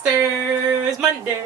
Foster's Monday.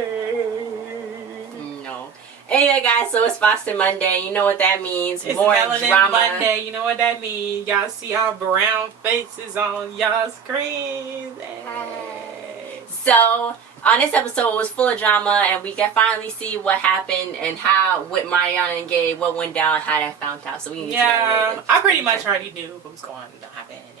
No. Anyway, guys, so it's Foster Monday. You know what that means. It's More Melanin drama. Monday. You know what that means. Y'all see our brown faces on y'all screens. Hey. So, on this episode, it was full of drama, and we can finally see what happened and how, with Mariana and Gabe, what went down, how that found out. So, we can get to that later. I pretty much already knew what was going to happen anyway.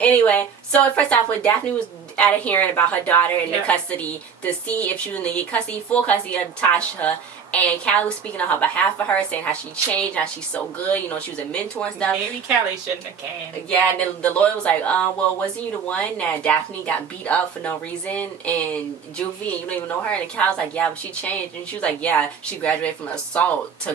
Anyway, so first off, when Daphne was at a hearing about her daughter in the custody to see if she was in the custody, full custody of Tasha, and Callie was speaking on her behalf for her, saying how she changed, how she's so good, you know, she was a mentor and stuff. Maybe Callie shouldn't have came. Yeah, and then the lawyer was like, well, wasn't you the one that Daphne got beat up for no reason in juvie and you don't even know her? And Callie was like, yeah, but she changed. And she was like, yeah, she graduated from assault to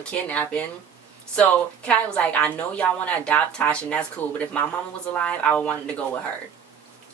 kidnapping. So Callie was like, I know y'all want to adopt Tasha, and that's cool, but if my mama was alive, I would want to go with her.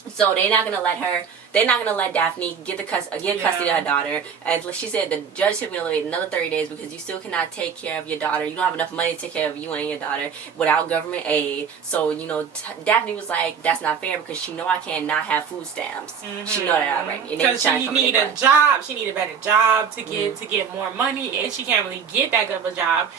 So they're not gonna let Daphne get custody of her daughter. As she said, the judge should be able to wait another 30 days because you still cannot take care of your daughter. You don't have enough money to take care of you and your daughter without government aid. So, you know, Daphne was like, that's not fair because she know I cannot have food stamps. She know that already. Because she need a job. She need a better job to get more money, and she can't really get that good of a job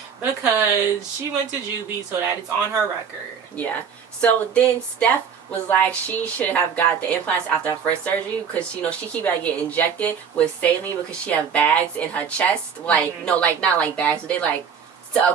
because she went to juvie, so that it's on her record. Yeah. So then Steph was like she should have got the implants after her first surgery because, you know, she keep getting injected with saline because she have bags in her chest. Like, no, like, not like bags, but they like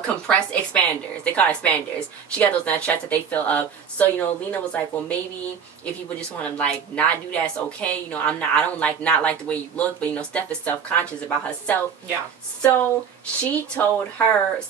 compressed expanders. They call it expanders. She got those in her chest that they fill up. So, you know, Lena was like, well, maybe if you would just want to, like, not do that, it's okay. You know, I don't not like the way you look, but, you know, Steph is self-conscious about herself. Yeah. So she told her,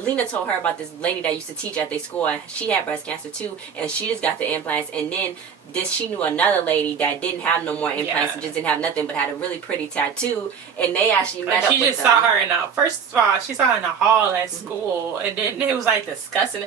Lena told her about this lady that used to teach at their school, and she had breast cancer too, and she just got the implants, and then she knew another lady that didn't have no more implants and just didn't have nothing but had a really pretty tattoo, and they actually met up with them. She just saw her first of all, she saw her in the hall at school, and then it was like discussing.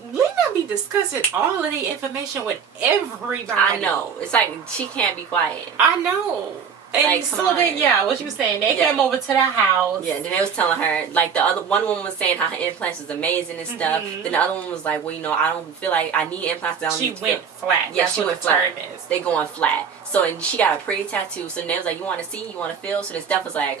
Lena be discussing all of the information with everybody. I know. It's like she can't be quiet. I know. And like, so then, what you were saying, they came over to the house. Yeah, then they was telling her, like, the other one woman was saying how her implants was amazing and stuff. Then the other one was like, well, you know, I don't feel like I need implants. She went flat. Yeah, she went flat. They going flat. So, and she got a pretty tattoo. So then they was like, you want to see? You want to feel? So then Steph was like,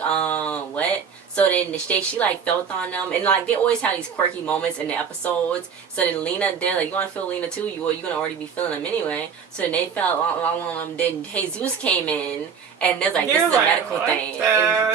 what? So then she like felt on them, and like they always have these quirky moments in the episodes. So then they're like, you want to feel Lena too? You're gonna already be feeling them anyway. So then they felt on them. Then Jesus came in, and there's like, this is a medical thing. And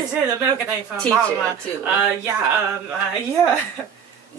this is a medical thing from teacher Mama too.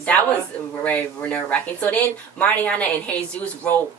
That was very nerve-wracking. So then Mariana and Jesus wrote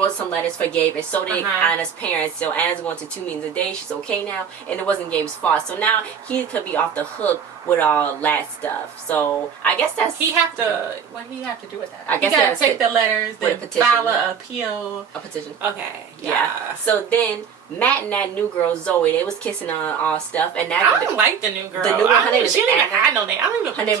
some letters for Gabe, and so did Anna's parents. So Anna's going to 2 meetings a day. She's okay now, and it wasn't Gabe's fault. So now he could be off the hook with all that stuff. So I guess that's what do you have to do with that? I guess he got to take the letters, then file an appeal. A petition. Okay. Yeah. So then Matt and that new girl Zoe, they was kissing on all stuff, and that I don't like the new girl. The new girl, her name is She didn't even have no name. I don't even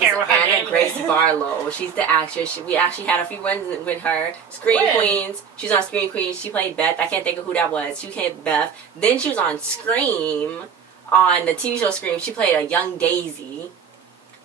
care what her name is. Grace Barlow. She's the actress. We actually had a few runs with her. Scream Queens. She's on Scream Queens. She played Beth. I can't think of who that was. She played Beth. Then she was on Scream, on the TV show Scream. She played a young Daisy.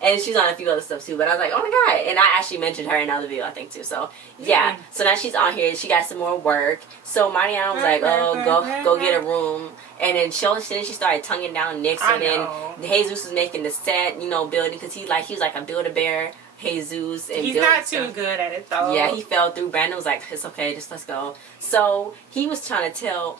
And she's on a few other stuff too. But I was like, oh my god. And I actually mentioned her in another video, I think too. So yeah. So now she's on here. She got some more work. So Mariana was like, oh, go get a room. And then she started tonguing down Nick. So then Jesus was making the set, you know, building, because he was like a Build-A-Bear. Jesus, and he's not too good at it though. Yeah, he fell through. Brandon was like, it's okay, just let's go. So he was trying to tell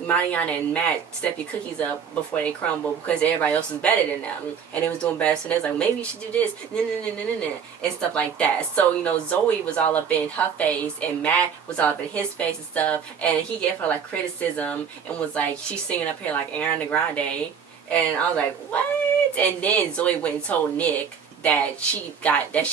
Mariana and Matt, step your cookies up before they crumble, because everybody else was better than them, and they was doing better. So they was like, maybe you should do this, and stuff like that. So, you know, Zoe was all up in her face, and Matt was all up in his face and stuff, and he gave her like criticism and was like, she's singing up here like Ariana Grande, and I was like, what? And then Zoe went and told Nick that she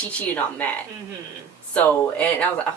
cheated on Matt. So, and I was like,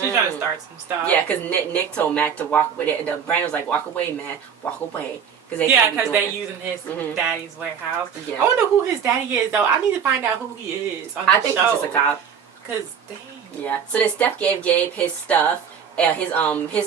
she's trying to start some stuff. Yeah, because Nick told Matt to walk away. The brand was like, walk away, Matt, walk away. Because they're using his daddy's warehouse. Yeah. I wonder who his daddy is though. I need to find out who he is on the show. I think he's just a cop. Because dang. Yeah. So then Steph gave Gabe his stuff, his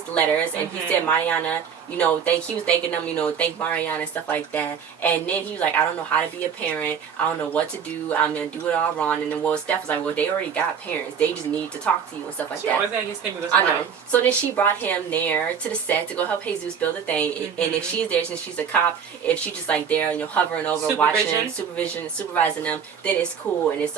letters, and he said Mariana he was thanking them, thank Mariana and stuff like that. And then he was like, I don't know how to be a parent. I don't know what to do. I'm going to do it all wrong. And then Steph was like, well, they already got parents. They just need to talk to you and stuff like that. Always gotta get stimulus I know. money. So then she brought him there to the set to go help Jesus build the thing. Mm-hmm. And if she's there, since she's a cop, if she's just like there, hovering over, watching, supervising them, then it's cool and it's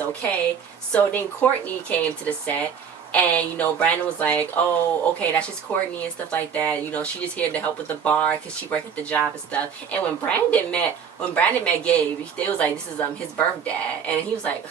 okay. So then Courtney came to the set. And, Brandon was like, oh, okay, that's just Courtney and stuff like that. She just here to help with the bar because she worked at the job and stuff. And when Brandon met Gabe, they was like, this is his birth dad. And he was like,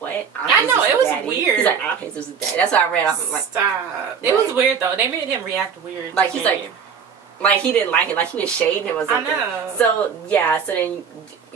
what? I know, it was weird. He's like, I'm Jesus' dad. That's what I read off of. Like, stop. It was weird, though. They made him react weird. Like, he's like he didn't like it. Like, he was shading him or something. I know. So, yeah. So then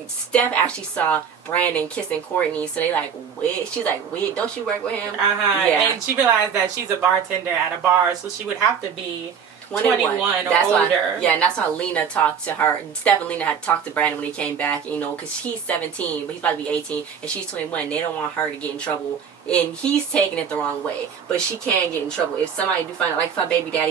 Steph actually saw Brandon kissing Courtney. So they like, wait. She's like, wait, don't you work with him? Yeah. And she realized that she's a bartender at a bar, so she would have to be 21 or older. And that's why Lena talked to her. Steph and Lena had talked to Brandon when he came back, because he's 17, but he's about to be 18, and she's 21. They don't want her to get in trouble. And he's taking it the wrong way. But she can get in trouble. If somebody do find out, like if her baby daddy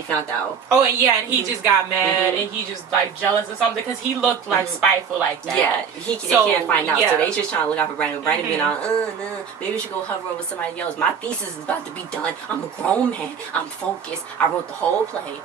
found out. Oh, and yeah, and he just got mad, and he just, like, jealous or something, because he looked, like, spiteful like that. Yeah, they can't find out. So they just trying to look out for Brandon. Brandon being on, no, maybe we should go hover over somebody else. My thesis is about to be done. I'm a grown man. I'm focused. I wrote the whole play.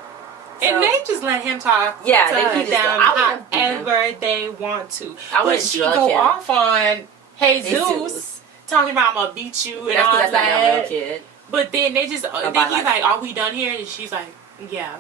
So, and they just let him talk to them however they want to. But she go off on Jesus. Talking about I'm gonna beat you and all that. That's not a real kid. But then they just he's like, are we done here? And she's like, yeah.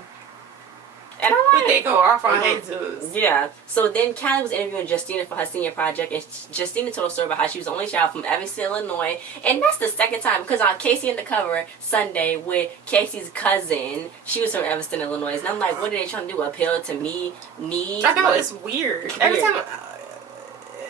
And but they go off on Jesus. Yeah. So then Callie was interviewing Justina for her senior project, and Justina told a story about how she was the only child from Evanston, Illinois, and that's the second time because on Casey and the Cover Sunday with Casey's cousin, she was from Evanston, Illinois, and I'm like, what are they trying to do? Appeal to me needs? I know, it's weird. Every time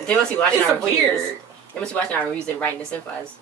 they must be watching our reviews. Weird. They must be watching our reviews and writing the testifies.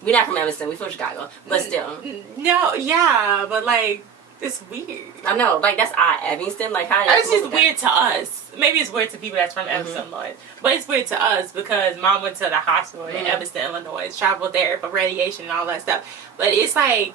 We're not from Evanston. We're from Chicago. But still. No, yeah. But, like, it's weird. I know. Like, that's odd. Evanston. Like, how... It's just weird to us. Maybe it's weird to people that's from Evanston, Illinois. But it's weird to us because Mom went to the hospital in Evanston, Illinois. Traveled there for radiation and all that stuff. But it's like...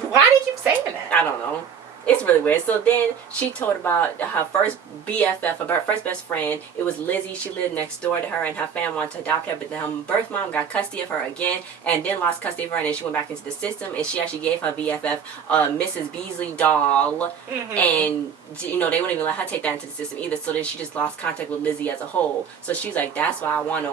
Why do you keep saying that? I don't know. It's really weird. So then she told about her first BFF, her first best friend. It was Lizzie. She lived next door to her, and her family wanted to adopt her, but the birth mom got custody of her again, and then lost custody of her, and then she went back into the system, and she actually gave her BFF Mrs. Beasley doll, and they wouldn't even let her take that into the system either. So then she just lost contact with Lizzie as a whole. So she's like, that's why I want to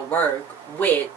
work with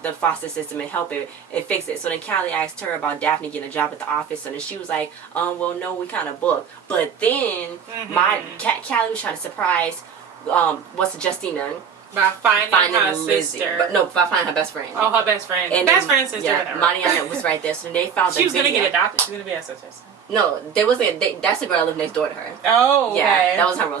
the foster system and help it fix it. So then Callie asked her about Daphne getting a job at the office, and then she was like, well, no, we kind of booked. But then Callie was trying to surprise Justina by finding her sister. By finding her best friend. Oh, her best friend. And best friend's sister. Yeah, Mariana was right there. So they found she was going to get adopted. She was going to be a sister. No, there wasn't. That's the girl that lived next door to her. Oh, okay. Yeah, that was her real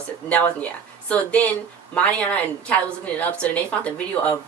sister. That wasn't, So then Mariana and Callie was looking it up. So then they found the video of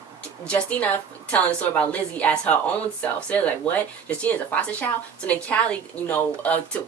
Justina telling the story about Lizzie as her own self. So they're like, what? Justina's a foster child? So then Callie,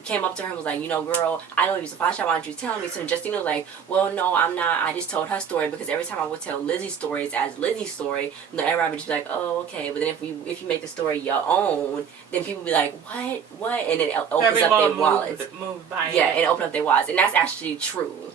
came up to her and was like, girl, I know you was a foster child. Why don't you tell me? So then Justina was like, well, no, I'm not. I just told her story because every time I would tell Lizzie's stories as Lizzie's story, everybody would just be like, oh, okay. But then if you make the story your own, then people be like, what? And it opens up their wallets. And it opens up their wallets. And that's actually true.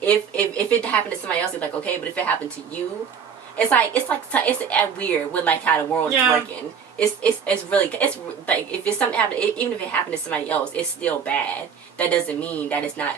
If it happened to somebody else, it's like, okay. But if it happened to you, it's weird with like how the world is working. It's really like if it's something happened, even if it happened to somebody else, it's still bad. That doesn't mean that it's not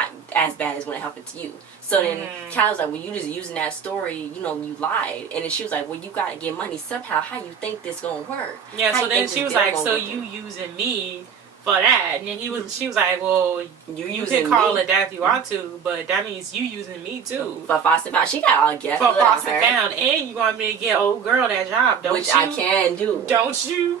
as bad as when it happened to you. So then Callie was like, well, you just using that story, you lied. And then she was like, well, you gotta get money somehow. How you think this gonna work? Yeah. So then she was like, so you using me for that? And then she was like, well, you can call it that if you want to, but that means you using me too. For foster pound. She got all get for foster pound, and you want me to get old girl that job, don't you? Which I can do. Don't you?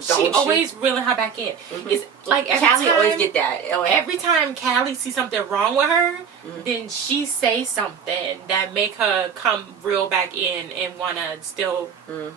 She always reeling her back in. It's like every Callie time, always get that. Every time Callie sees something wrong with her, then she says something that make her come real back in and wanna still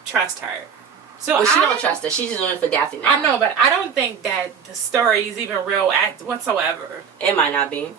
trust her. So she don't trust her. She's just doing it for Daphne now. I know, but I don't think that the story is even real whatsoever. It might not be.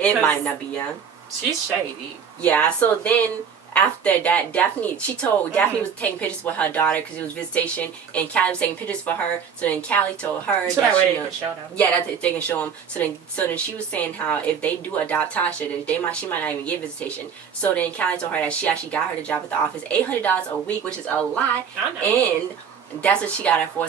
It might not be, yeah. She's shady. Yeah, so then after that, Daphne was taking pictures with her daughter because it was visitation, and Callie was taking pictures for her. So then Callie told her so that way they can show them. Yeah, that they can show them. So then she was saying how if they do adopt Tasha, then she might not even get visitation. So then Callie told her that she actually got her the job at the office, $800 a week, which is a lot, I know. and that's what she got her for.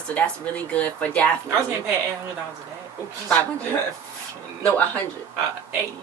So that's really good for Daphne. I was getting paid $800 a day. Oops. 500. No, 100. 80.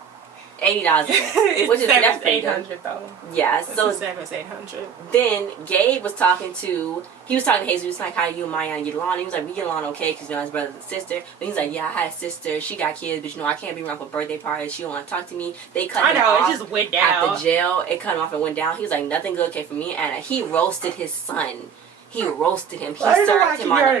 $80 a day, which is that's 800 though. Yeah, so 800. Then Gabe was talking to Jesus like, how you and Mariana get along. And he was like, we get along okay because his brother and sister. But he's like, yeah, I had a sister, she got kids, but I can't be around for birthday parties. She don't want to talk to me. They cut him off. It just went down at the jail. It cut him off and went down. He was like, nothing good came for me and Anna. He roasted his son. He roasted him. He served him on a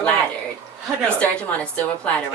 platter. He served him on a silver platter.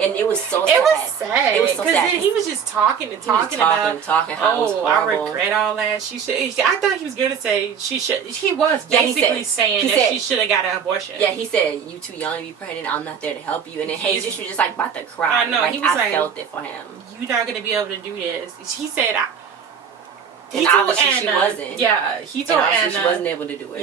And it was so sad. It was sad. It was so sad. Because then he was just talking about how it was horrible. I regret all that. I thought he was going to say she should. He was basically saying that she should have got an abortion. Yeah, he said, you too young to be pregnant. I'm not there to help you. And then Jesus was just like about to cry. I know. He was I felt it for him. You're not going to be able to do this. He said, and obviously she wasn't. Yeah, he told Anna. She wasn't able to do it.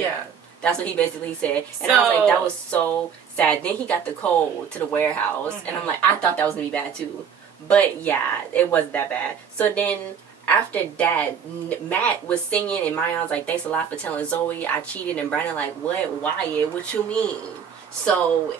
Yeah. That's what he basically said. And I was like, that was so sad. Then he got the cold to the warehouse. And I'm like, I thought that was going to be bad too. But yeah, it wasn't that bad. So then after that, Matt was singing and Mariana was like, thanks a lot for telling Zoe I cheated. And Brandon like, what? Wyatt? What you mean? So,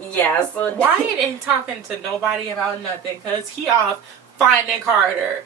yeah. So Wyatt ain't talking to nobody about nothing because he off finding Carter.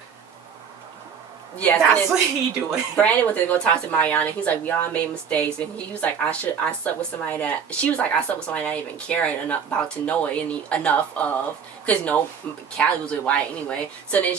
Yes, that's what he doing. Brandon went to go talk to Mariana. He's like, we all made mistakes, and he was like, I slept with somebody that she was like, I slept with somebody that I didn't even care about to know it enough of, because Callie was with Wyatt anyway. So then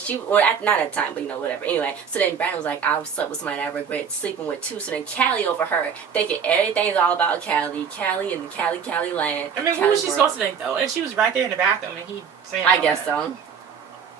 not at the time, but whatever. Anyway, so then Brandon was like, I slept with somebody that I regret sleeping with too. So then Callie overheard, thinking everything's all about Callie and the Callie land. I mean, what was she supposed to think though? And she was right there in the bathroom, and he saying, I guess so.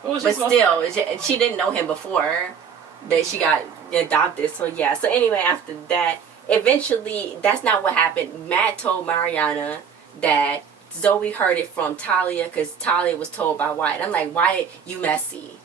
But still, she didn't know him before that she got adopted. So yeah. So anyway, after that, eventually, that's not what happened. Matt told Mariana that Zoe heard it from Talia because Talia was told by Wyatt. I'm like, Wyatt, you messy.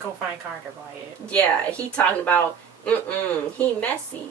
Go find Carter, Wyatt. Yeah, he talking about, he messy.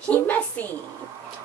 He messy.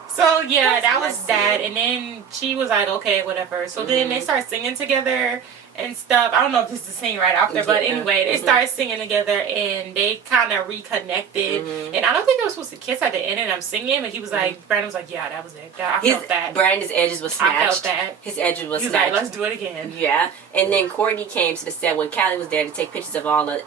So yeah, that was that. And then she was like, okay, whatever. So then they start singing together and stuff. I don't know if this is the scene right after, but anyway, they started singing together and they kind of reconnected. And I don't think they were supposed to kiss at the end, and I'm singing, but he was like, Brandon was like, yeah, that was it. I felt that. Brandon's edges was snatched. I felt that. His edges was snatched. He was snatched. like, let's do it again. Yeah. And then Courtney came to the set when Callie was there to take pictures of all the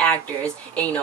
actors, and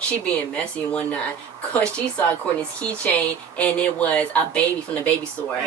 she being messy and whatnot, because she saw Courtney's keychain and it was a baby from the baby store.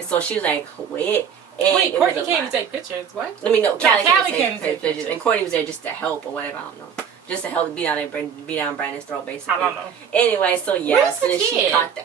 So she was like, wait. And wait, Courtney came to take pictures. What? I mean, no, Callie came to take pictures. And Courtney was there just to help or whatever. I don't know. Just to help beat down Brandon's throat, basically. I don't know. Anyway, so yeah. Where's so the then kid?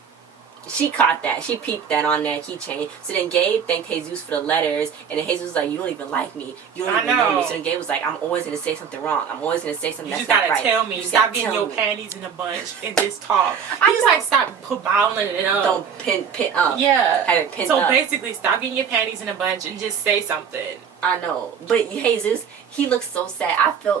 She caught that. She peeped that on that keychain. So then Gabe thanked Jesus for the letters. And then Jesus was like, you don't even like me. You don't even know me. So then Gabe was like, I'm always going to say something wrong. I'm always going to say something that's not right. You just got to tell me. You stop getting your panties in a bunch and just talk. He was like, stop bottling it up. Don't pin up. Yeah. Have it pinned up. So basically, stop getting your panties in a bunch and just say something. I know. But Jesus, he looks so sad. I feel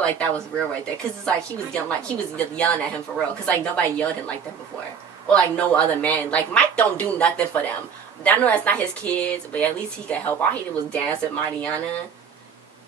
like that was real right there. Because it's like he was yelling at him for real. Because like nobody yelled at him like that before. Or like no other man. Like Mike don't do nothing for them. I know that's not his kids, but at least he could help. All he did was dance with Mariana.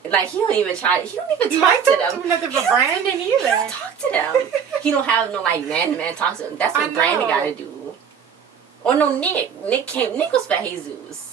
Like he don't even talk to them. Mike don't do nothing for Brandon either. He don't talk to them. He don't have no like man to man talk to them. That's what Brandon gotta do. Or no Nick. Nick was for Jesus.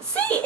See,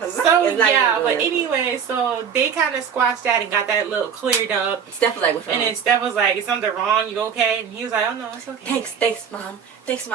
but anyway, so they kind of squashed that and got that little cleared up. Steph was like, what's wrong? And then Steph was like, is something wrong? You okay? And he was like, oh no, it's okay. Thanks, mom. That's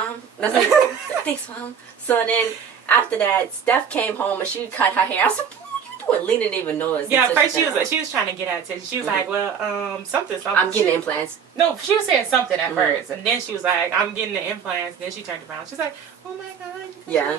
like, thanks, mom. So then after that, Steph came home and she cut her hair. I said, what are you doing? Lena didn't even notice. Yeah, first she was trying to get at attention. She was like, well, something. I'm getting implants. No, she was saying something at first, and then she was like, I'm getting the implants. Then she turned around. She's like, oh my god. Yeah.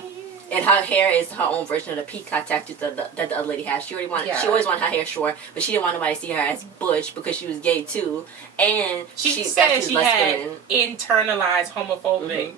And her hair is her own version of the peacock tattoo that the other lady has. She always wanted her hair short, but she didn't want nobody to see her as butch because she was gay too. And she said she had internalized homophobia.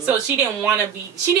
So she didn't want to be. She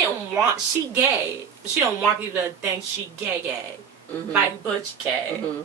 gay. But she don't want people to think she gay. Like butch gay.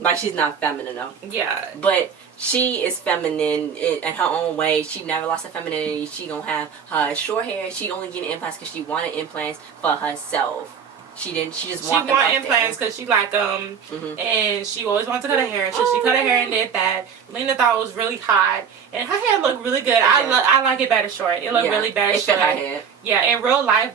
Like, she's not feminine though. Yeah. But she is feminine in her own way. She never lost her femininity. She gonna have her short hair. She only getting implants because she wanted implants for herself. She didn't. She just wanted implants because she liked them, and she always wanted to cut her hair. So she cut her hair and did that. Lena thought it was really hot, and her hair looked really good. I like it better short. It looked really better short. It fit her head. Yeah, in real life,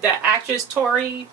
the actress Terry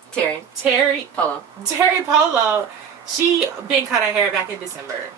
Polo, she been cut her hair back in December.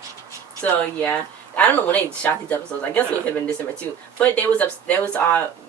So yeah. I don't know when they shot these episodes. I guess it could have been December too. But they was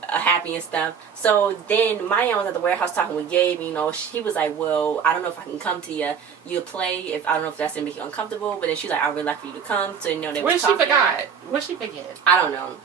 happy and stuff. So then Maya was at the warehouse talking with Gabe. You know, she was like, "Well, I don't know if I can come to you play. If I don't know if that's gonna make you uncomfortable." But then she's like, "I would like for you to come." So you know they was talking. What she forget? I don't know.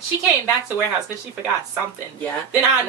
She came back to warehouse because she forgot something. Yeah. Then I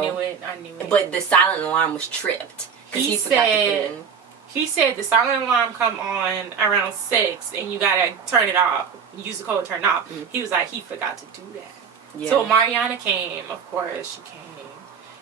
knew it. But the silent alarm was tripped because he forgot to put it in. He said the silent alarm come on around 6 and you gotta turn it off. Use the code to turn it off. He was like, he forgot to do that. Yeah. So Mariana came, of course, she came.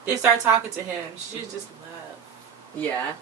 They started talking to him. She was just love. Yeah.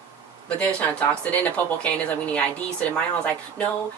But they were trying to talk. So then the popo came and was like, we need ID. So then Mariana was like, no,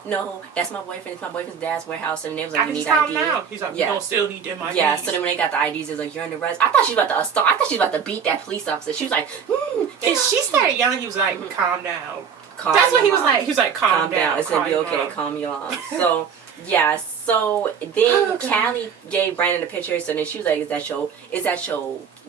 that's my boyfriend. It's my boyfriend's dad's warehouse. And they was like, we need ID. Now. He's like, you don't still need them IDs. Yeah, so then when they got the IDs, it was like, you're under arrest. I thought she was about to assault. I thought she was about to beat that police officer. She was like, And she started yelling. He was like, calm down. That's what he was like. He was like, calm down. It's going to be okay. Calm your mom. So, yeah. So then Callie gave Brandon the picture. So then she was like, is that your,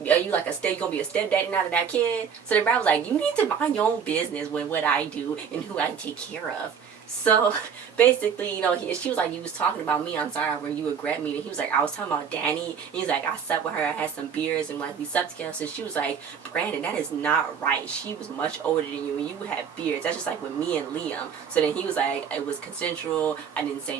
are you like you going to be a stepdaddy now to that kid? So then Brandon was like, you need to mind your own business with what I do and who I take care of. So basically, you know, she was like, you was talking about me. I'm sorry when you regret me. And he was like, I was talking about Danny. And he's like, I slept with her. I had some beers and like we slept together. So she was like, Brandon, that is not right. She was much older than you and you had beers. That's just like with me and Liam. So then he was like, it was consensual. I didn't say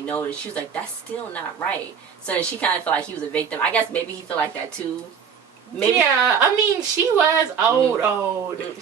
no. And she was like, that's still not right. So then she kind of felt like he was a victim. I guess maybe he felt like that too. Maybe. Yeah, I mean, she was old.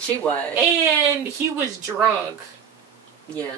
She was. And he was drunk. Yeah.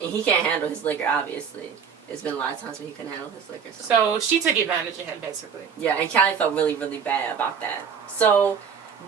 And he can't handle his liquor, obviously. There's been a lot of times when he couldn't handle his liquor. So she took advantage of him, basically. Yeah, and Callie felt really, really bad about that. So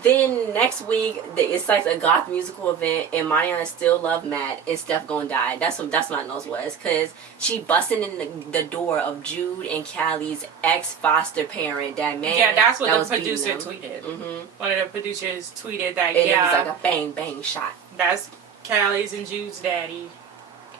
then next week, it's like a goth musical event, and Mariana still love Matt, and Steph gonna die. That's what my nose was, because she busting in the door of Jude and Callie's ex-foster parent, that man. Yeah, that's what the producer tweeted. One of the producers tweeted that, and it was like a bang, bang shot. That's Callie's and Jude's daddy.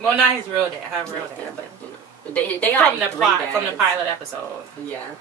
Well, not his real dad, her real dad, but you know, they from the pilot episode. Yeah.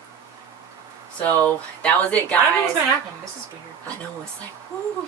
So that was it, guys. I don't know what's gonna happen. This is weird. I know, it's like woo.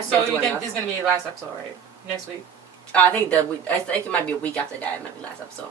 So you think this is gonna be the last episode, right? Next week? I think it might be a week after that. It might be last episode.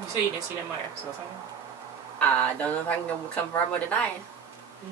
You say you didn't see that more episodes, huh? I don't know if I can confirm or deny it.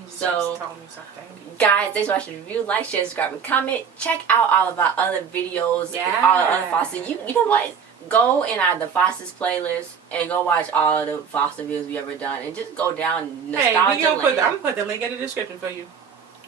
So, tell me something. Guys, thanks for watching the review. Like, share, subscribe, and comment. Check out all of our other videos. Yeah. All the other Foster. You know what? Go in the Foster's playlist and go watch all of the Foster videos we ever done. And just go down nostalgia I'm going to put the link in the description for you.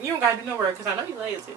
You don't got to do no work because I know you're lazy.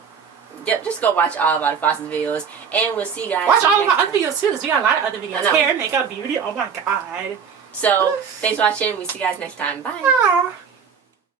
Yep, just go watch all of our Foster's videos. And we'll see you guys. Watch all of our other videos too because we got a lot of other videos. Hair, makeup, beauty. Oh my God. So, thanks for watching. We'll see you guys next time. Bye. Aww.